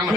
আমার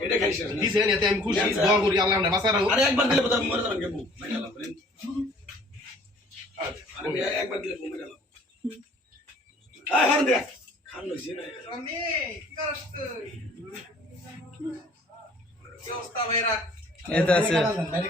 এটা খাইছ দিছে এতে আমি খুশি দোয়া করি আল্লাহ আমাদের বাঁচা রাখো আরে একবার দিলে বোধহয় মরে যাবেন কেবু মেরে গেলাম আরে একবার দিলে মেরে গেলাম আয় হার দে খান লইছি না আমি করস তুই কি অবস্থা ভাইরা এটা আছে ভাই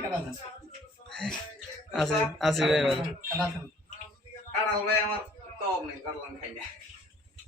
কাড়াল ভাই আমার তব নেই করলাম খাই না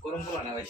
গরম পোলা না ভাই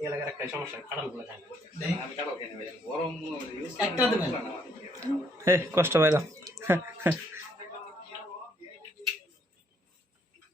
এই এলাকার একটা সমস্যা কাটাল গুলো খায় আমি কাড়াল খাই না ভাই গরম ইউজ একটা দেবেন। হে কষ্ট পাইলাম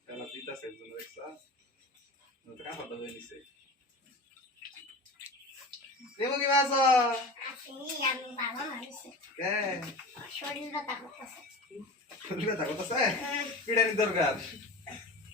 তাহলে দিতাছে জন্য দেখছা তো কাফা দাও দিছে দেবো কি বাস আমি বাবা মানুষে কে শরীরটা তাকতেছে শুনলে থাকো তো স্যার পিড়ানি দরকার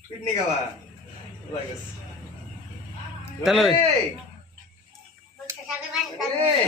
পিটনি খাবা লাগাস চলো ভাই। বলতে সাথে মানে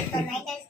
তো নাই গাইস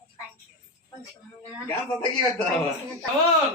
গান কথা কি করতে হবে কেমন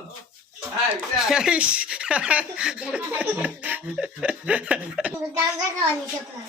হাই বিটা গান গাওয়া নিষেধ না